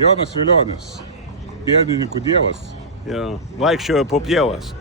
Jonas Vilionis, pienininkų dievas. Jo, vaikščiojo po pievas.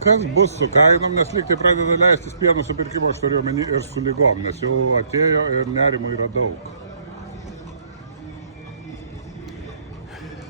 Kas bus su kainom, nes lyg tai pradeda leistis pieno supirkimo, aš turiu omeny ir su lygom, nes jau atėjo ir nerimo yra daug.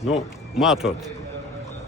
Nu, matot,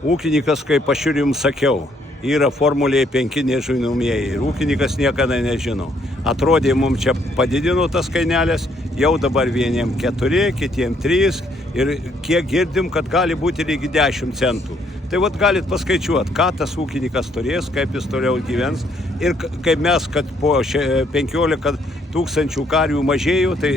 ūkininkas, kaip aš ir jums sakiau, yra formulėje 5 nežinomieji ir ūkininkas niekada nežino. Atrodė, mums čia padidino tas kainelės, jau dabar vieniem 4, kitiem 3 ir kiek girdim, kad gali būti ir iki 10 centų. Tai vat galit paskaičiuoti, ką tas ūkininkas turės, kaip jis toliau gyvens ir kaip mes, kad po 15 tūkstančių karvių mažėjo, tai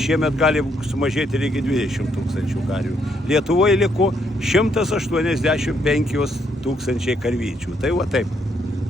šiemet gali sumažėti ir iki 20 tūkstančių karvių. Lietuvoje liko 185 tūkstančiai karvyčių. Tai va taip.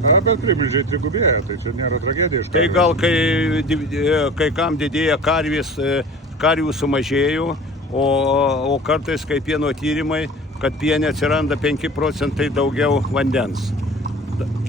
Bet primilžiai trigubėja, tai čia nėra tragedija iš Tai gal kai kam didėja karvių sumažėjo, o kartais kaip pieno tyrimai, kad piene atsiranda 5 procentai daugiau vandens.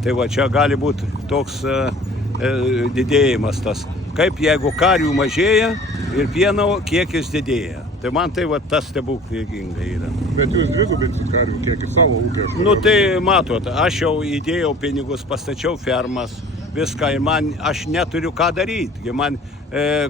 Tai va čia gali būti toks didėjimas tas. Kaip jeigu karvių mažėja ir pieno kiekis didėja. Tai man tai va tas stebuklinga yra. Bet jūs dvigubinsit karvių kiekį savo ūkio. Nu tai matot, aš jau įdėjau pinigus, pastačiau fermas, viską ir aš neturiu ką daryti. Man,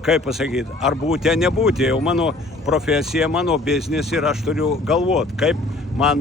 kaip pasakyti, ar būti, ar nebūti. Jau mano profesija, mano biznis ir aš turiu galvoti, kaip man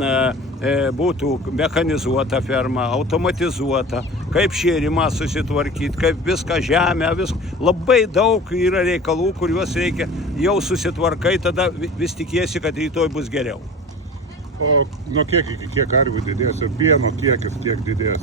būtų mechanizuota ferma, automatizuota, kaip šėrimą susitvarkyti, kaip viską žemę, labai daug yra reikalų, kuriuos reikia jau susitvarkai, tada vis tikiesi, kad rytoj bus geriau. O nuo kiek iki kiek karvių didės ir pieno kiekis kiek didės?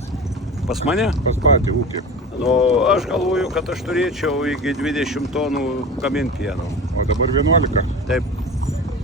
Pas mane? Pas patį ūkį. Nu, aš galvoju, kad aš turėčiau iki 20 tonų gaminti pieno. O dabar 11? Taip.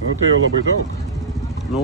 Nu tai jau labai daug. Nu,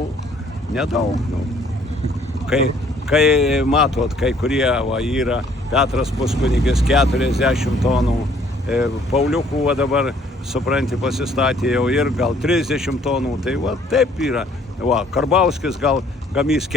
nedaug. Nu. Kai matot, kai kurie yra Petras Puskunigis 40 tonų, Pauliukų dabar, supranti, pasistatė jau ir gal 30 tonų, tai va taip yra. Va, Karbauskis gal gamys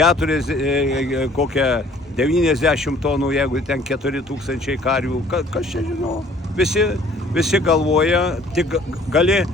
kokią 90 tonų, jeigu ten 4000 karvių, kas čia žino. Visi galvoja, tik gali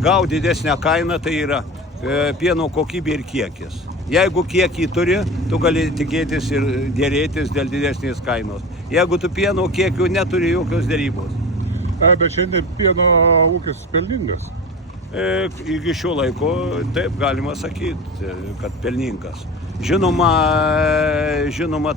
gauti didesnę kainą, tai yra pieno kokybė ir kiekis. Jeigu kiekį turi, tu gali tikėtis ir dėrėtis dėl didesnės kainos. Jeigu tu pieno kiekių neturi, jokios dėrybos. Bet šiandien pieno ūkis pelningas. Iki šio laiko taip galima sakyti, kad pelningas. Žinoma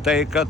tai, kad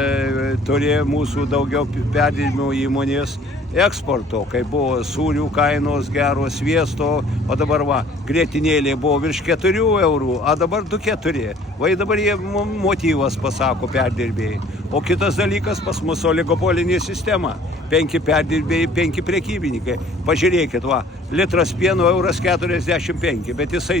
turi mūsų daugiau perdirbimo įmonės eksporto, kai buvo sūrių kainos geros, sviesto, o dabar grietinėlė buvo virš 4 eurų, o dabar 2,4. Va dabar jie motyvas pasako perdirbėjai. O kitas dalykas, pas mus oligopolinė sistema. 5 perdirbėjai, 5 prekybininkai. Pažiūrėkit, litras pieno €1,45, bet jisai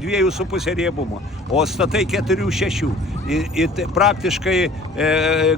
2,5 riebumo, o statai 4,6. Ir praktiškai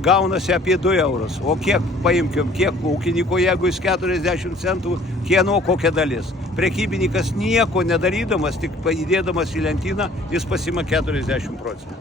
gaunasi apie 2 eurus. O kiek, paimkim, kiek ūkininko, jeigu jis 40 centų, kieno kokia dalis. Prekybininkas nieko nedarydamas, tik įdėdamas į lentyną, jis pasima 40 procentų.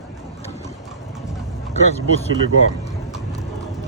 Kas bus su lygom?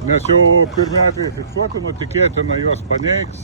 Nes jau pirmi atvejai fiksuoti, tikėtina juos paneigs,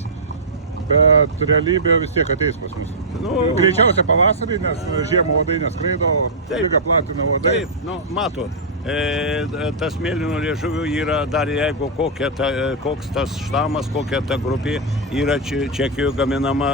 bet realybė vis tiek ateis pas mus. Greičiausia pavasarį, nes žiemą uodai neskraido, lygą platina uodai. Taip, matot, tas mėlyno liežuvių yra dar, jeigu koks tas štamas, kokia ta grupė, yra Čekijoje gaminama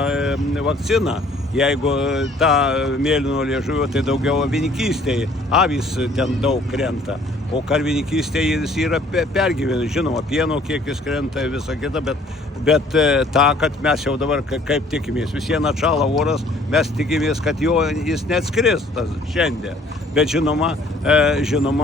vakcina. Jeigu ta mėlyno liežuvio, tai daugiau avininkystėje, avys ten daug krenta. O karvininkystėje jis yra pergyvenęs, žinoma, pieno kiekis krenta ir visa kita, bet tą, kad mes jau dabar kaip tikimės, visiems atšąla oras, mes tikimės, kad jis neatskris šiandien. Bet žinoma,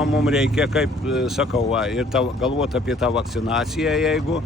mums reikia, kaip sakau, ir galvoti apie tą vakcinaciją, jeigu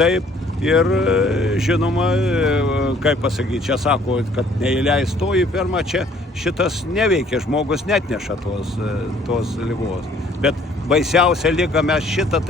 taip. Ir žinoma, kaip pasakyti, čia sako, kad neįleisto į fermą, čia šitas neveikia, žmogus netneša tos ligos. Bet baisiausia liga mes šitą,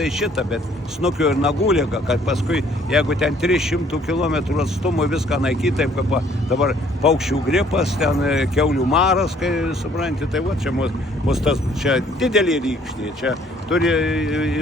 bet snukio ir nagų liga, kad paskui, jeigu ten 300 km atstumų viską naikyti, taip kaip dabar paukščių gripas, ten kiaulių maras, kai supranti, tai va, čia mūsų tas, čia didelė rykštė, čia turi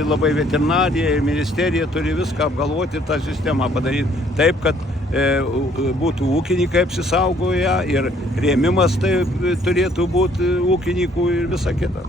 labai veterinarija ir ministerija turi viską apgalvoti, tą sistemą padaryti taip, kad būtų ūkininkai apsisaugoję ir rėmimas tai turėtų būti ūkininkų ir visa kita.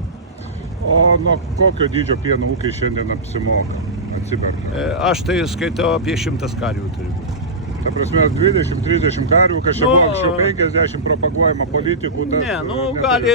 O nuo kokio dydžio pieno ūkiai šiandien apsimoka, atsiperka? Aš tai skaitau apie 100 karvių turi būti. Ta prasme, 20-30 karvių, kas čia buvo anksčiau 50 propaguojama politikų. Ne, gali,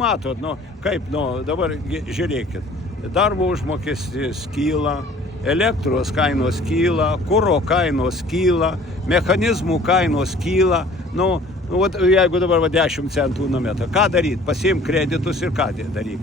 matot, kaip, dabar žiūrėkit, darbo užmokestis kyla, elektros kainos kyla, kuro kainos kyla, mechanizmų kainos kyla, jeigu dabar 10 centų numeta, ką daryti, pasiimk kreditus ir ką daryk.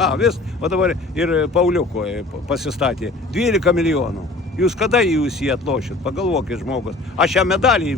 O dabar ir Pauliukoje pasistatė 12 milijonų. Jūs kada jūs jį atlošit? Pagalvokit, žmogus. Aš šią medalį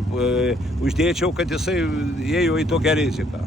uždėčiau, kad jisai ėjo į tokią riziką.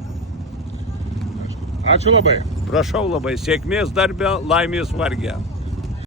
Ačiū labai. Prašau labai, sėkmės darbe, laimės varge.